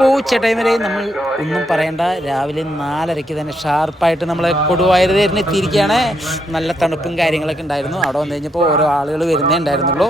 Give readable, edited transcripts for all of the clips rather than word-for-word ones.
ഇപ്പോൾ ഉച്ച ടൈമിൽ നമ്മൾ ഒന്നും പറയണ്ട, രാവിലെ 4:30 തന്നെ ഷാർപ്പായിട്ട് നമ്മൾ കൊടുവായൂർ തേരിന് എത്തിയിരിക്കുകയാണ്. നല്ല തണുപ്പും കാര്യങ്ങളൊക്കെ ഉണ്ടായിരുന്നു. അവിടെ വന്നു കഴിഞ്ഞപ്പോൾ ഓരോ ആളുകൾ വരുന്നേ ഉണ്ടായിരുന്നുള്ളൂ.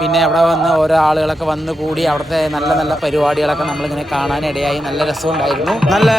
പിന്നെ അവിടെ വന്ന് ഓരോ ആളുകളൊക്കെ വന്ന് കൂടി അവിടുത്തെ നല്ല നല്ല പരിപാടികളൊക്കെ നമ്മളിങ്ങനെ കാണാനിടയായി. നല്ല രസമുണ്ടായിരുന്നു. നല്ല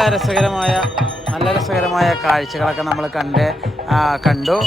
രസകരമായ കാഴ്ചകളൊക്കെ നമ്മൾ കണ്ടു.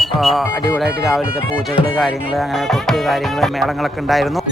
അടിപൊളിയായിട്ട് രാവിലത്തെ പൂജകൾ കാര്യങ്ങൾ അങ്ങനെ കൊട്ട് കാര്യങ്ങൾ മേളങ്ങളൊക്കെ ഉണ്ടായിരുന്നു.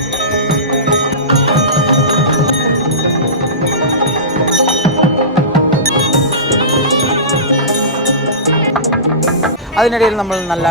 അതിനിടയിൽ നമ്മൾ നല്ല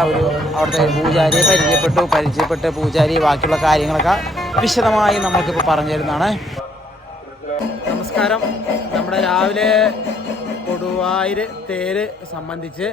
അവിടുത്തെ പൂജാരിയെ പരിചയപ്പെട്ട് പൂജാരി ബാക്കിയുള്ള കാര്യങ്ങളൊക്കെ വിശദമായി നമ്മൾക്കിപ്പോൾ പറഞ്ഞു തരുന്നതാണ്. നമസ്കാരം. നമ്മുടെ രാവിലെ കൊടുവായൂർ തേര് സംബന്ധിച്ച്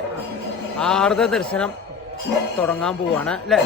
ആർദ്ര ദർശനം തുടങ്ങാൻ പോവുകയാണ് അല്ലേ?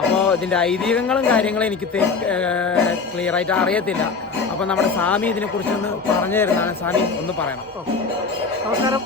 അപ്പോൾ ഇതിൻ്റെ ഐതിഹ്യങ്ങളും കാര്യങ്ങളും എനിക്ക് ക്ലിയറായിട്ട് അറിയത്തില്ല. അപ്പോൾ നമ്മുടെ സ്വാമി ഇതിനെക്കുറിച്ചൊന്ന് പറഞ്ഞു തരുന്നതാണ്. സ്വാമി ഒന്ന് പറയണം. നമസ്കാരം.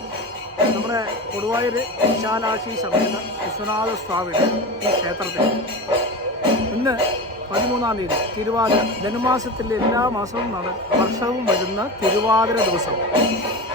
നമ്മുടെ കൊടുവായൂർ വിശാലാക്ഷി സമേത വിശ്വനാഥ സ്വാമിയുടെ ഈ ക്ഷേത്രത്തിൽ ഇന്ന് 13-ാം തീയതി തിരുവാതിര, ധനുമാസത്തിലെ എല്ലാ മാസവും വർഷവും വരുന്ന തിരുവാതിര ദിവസം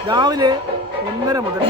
രാവിലെ 1:30 മുതൽ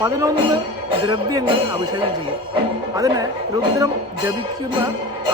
11 ദ്രവ്യങ്ങൾ അഭിഷേകം ചെയ്യും. അതിന് രുദ്രം ജപിക്കുന്ന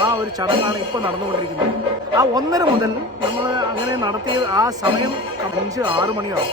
ആ ഒരു ചടങ്ങാണ് ഇപ്പോൾ നടന്നുകൊണ്ടിരിക്കുന്നത്. ആ 1:30 മുതൽ നമ്മൾ അങ്ങനെ നടത്തിയ ആ സമയം 5-6 മണിയാവും.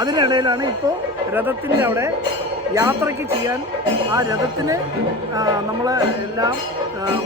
അതിനിടയിലാണ് ഇപ്പോൾ രഥത്തിൻ്റെ അവിടെ യാത്രയ്ക്ക് ചെയ്യാൻ ആ രഥത്തിന് നമ്മൾ എല്ലാം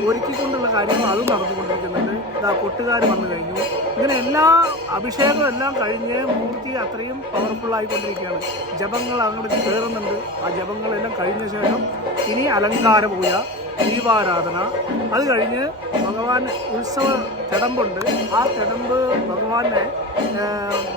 ഒരുക്കിക്കൊണ്ടുള്ള കാര്യങ്ങൾ അതും നടന്നുകൊണ്ടിരിക്കുന്നുണ്ട്. കൊട്ടുകാർ വന്നു കഴിഞ്ഞു. ഇങ്ങനെ എല്ലാ അഭിഷേകവും എല്ലാം കഴിഞ്ഞ് മൂർത്തി അത്രയും പവർഫുള്ളായിക്കൊണ്ടിരിക്കുകയാണ്. ജപങ്ങൾ അങ്ങോട്ട് കയറുന്നുണ്ട്. ആ ജപങ്ങളെല്ലാം കഴിഞ്ഞ ശേഷം ഇനി അലങ്കാര പൂജ, ദീപാരാധന, അത് കഴിഞ്ഞ് ഭഗവാൻ ഉത്സവ തിടമ്പുണ്ട്. ആ തിടമ്പ് ഭഗവാനെ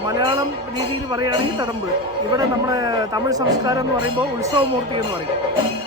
മലയാളം രീതിയിൽ പറയുകയാണെങ്കിൽ തിടമ്പ്, ഇവിടെ നമ്മുടെ തമിഴ് സംസ്കാരം എന്ന് പറയുമ്പോൾ ഉത്സവമൂർത്തി എന്ന് പറയും.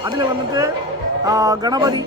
അതിൽ വന്നിട്ട് ഗണപതി,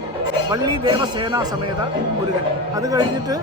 വള്ളി ദേവസേന സമേത മുരുകൻ, അത് കഴിഞ്ഞിട്ട്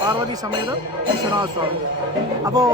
പാർവതി സമേത വിശ്വനാഥ സ്വാമി. അപ്പോൾ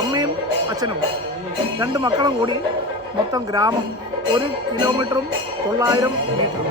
അമ്മയും അച്ഛനും 2 മക്കളും കൂടി മൊത്തം ഗ്രാമം 1 കിലോമീറ്ററും 900 മീറ്ററും,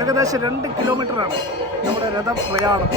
ഏകദേശം 2 കിലോമീറ്ററാണ് നമ്മുടെ രഥപ്രയാണം.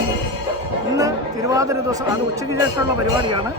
ഇന്ന് തിരുവാതിര ദിവസം, അത് ഉച്ചയ്ക്ക് ശേഷമുള്ള പരിപാടിയാണ്.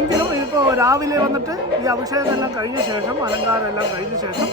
എങ്കിലും ഇപ്പോൾ രാവിലെ വന്നിട്ട് ഈ അഭിഷേകം എല്ലാം കഴിഞ്ഞ ശേഷം, അലങ്കാരം എല്ലാം കഴിഞ്ഞ ശേഷം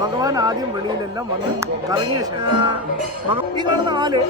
ഭഗവാൻ ആദ്യം വെളിയിലെല്ലാം വന്ന് കറങ്ങിയ ശേഷം ഈ കാണുന്ന ആല്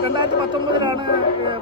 2019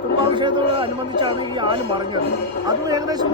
കുംഭാഭിഷേകത്തോടനുബന്ധിച്ചാണ് ഈ ആല് മറിഞ്ഞത്. അതും ഏകദേശം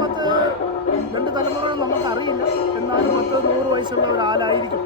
2 തലമുറ നമുക്ക് അറിയില്ല, എന്നാലും 100 വയസ്സുള്ള ഒരു ആലായിരിക്കും.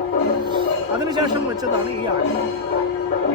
അതിനുശേഷം വെച്ചതാണ് ഈ ആല്.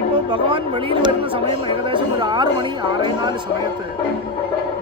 ഇപ്പോൾ ഭഗവാൻ വെളിയിൽ വരുന്ന സമയം ഏകദേശം ഒരു 6 മണി 6:15 സമയത്ത്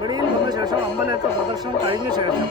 വെളിയിൽ വന്ന ശേഷം അമ്പലമൊക്കെ പ്രദർശനം കഴിഞ്ഞ ശേഷം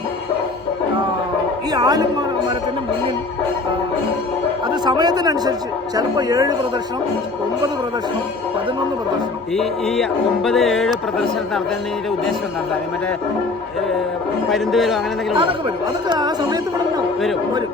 ഈ ആലിമരത്തിൻ്റെ മുന്നിൽ അത് സമയത്തിനനുസരിച്ച് ചിലപ്പോൾ 7 പ്രദർശനം, 9 പ്രദർശനം, 11 പ്രദർശനം. ഈ 9-7 പ്രദർശനം നടത്തുന്നതിൻ്റെ ഉദ്ദേശം എന്താണ്? മറ്റേ പരുന്ത് വരും അങ്ങനെ എന്തെങ്കിലും? അതൊക്കെ വരും. അതൊക്കെ ആ സമയത്ത് വരും.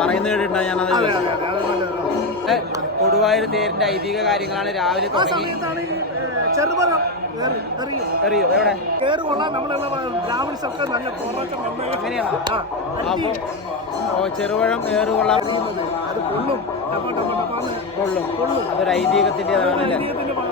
പറയുന്നത് കേട്ടിട്ടുണ്ടോ? ഞാനത് കൊടുവായൂർ തേരിന്റെ ഐതിഹ്യ കാര്യങ്ങളാണ് രാവിലെ തുടങ്ങി. ചെറുപഴം എറിയോ? എവിടെ കയറി കൊള്ളാൻ നമ്മളുള്ള ബ്രാഹ്മിൻസൊക്കെ നല്ല അങ്ങനെയാണ്. അപ്പോൾ ചെറുപഴം ഏറുകൊള്ളാൻ അത് കൊള്ളും. അതൊരു ഐതിഹ്യത്തിൻ്റെതാണല്ലേ?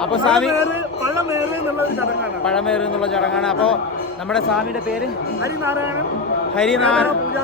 അപ്പോൾ സ്വാമി പഴമേറ് എന്നുള്ള ചടങ്ങാണ്. അപ്പോൾ നമ്മുടെ സ്വാമിയുടെ പേര് ഹരിനാരായണൻ പൂജ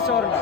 സ്റ്റോർ ഉണ്ടോ?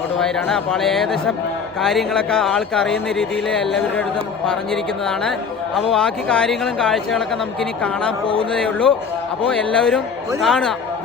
കൊടുവായൂരാണ്. അപ്പോൾ ഏകദേശം കാര്യങ്ങളൊക്കെ ആൾക്ക് അറിയുന്ന രീതിയിൽ എല്ലാവരുടെ അടുത്തും പറഞ്ഞിരിക്കുന്നതാണ്. അപ്പോൾ ബാക്കി കാര്യങ്ങളും കാഴ്ചകളൊക്കെ നമുക്കിനി കാണാൻ പോകുന്നതേ ഉള്ളൂ. അപ്പോൾ എല്ലാവരും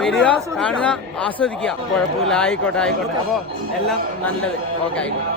വരിക, കാണുക, ആസ്വദിക്കുക. കുഴപ്പമില്ല, ആയിക്കോട്ടെ. അപ്പോൾ എല്ലാം നല്ലത്. ഓക്കെ, ആയിക്കോട്ടെ.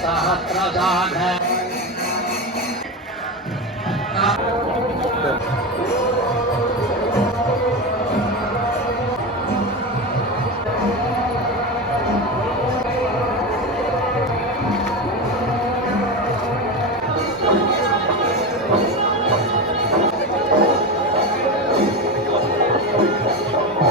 सहस्रजात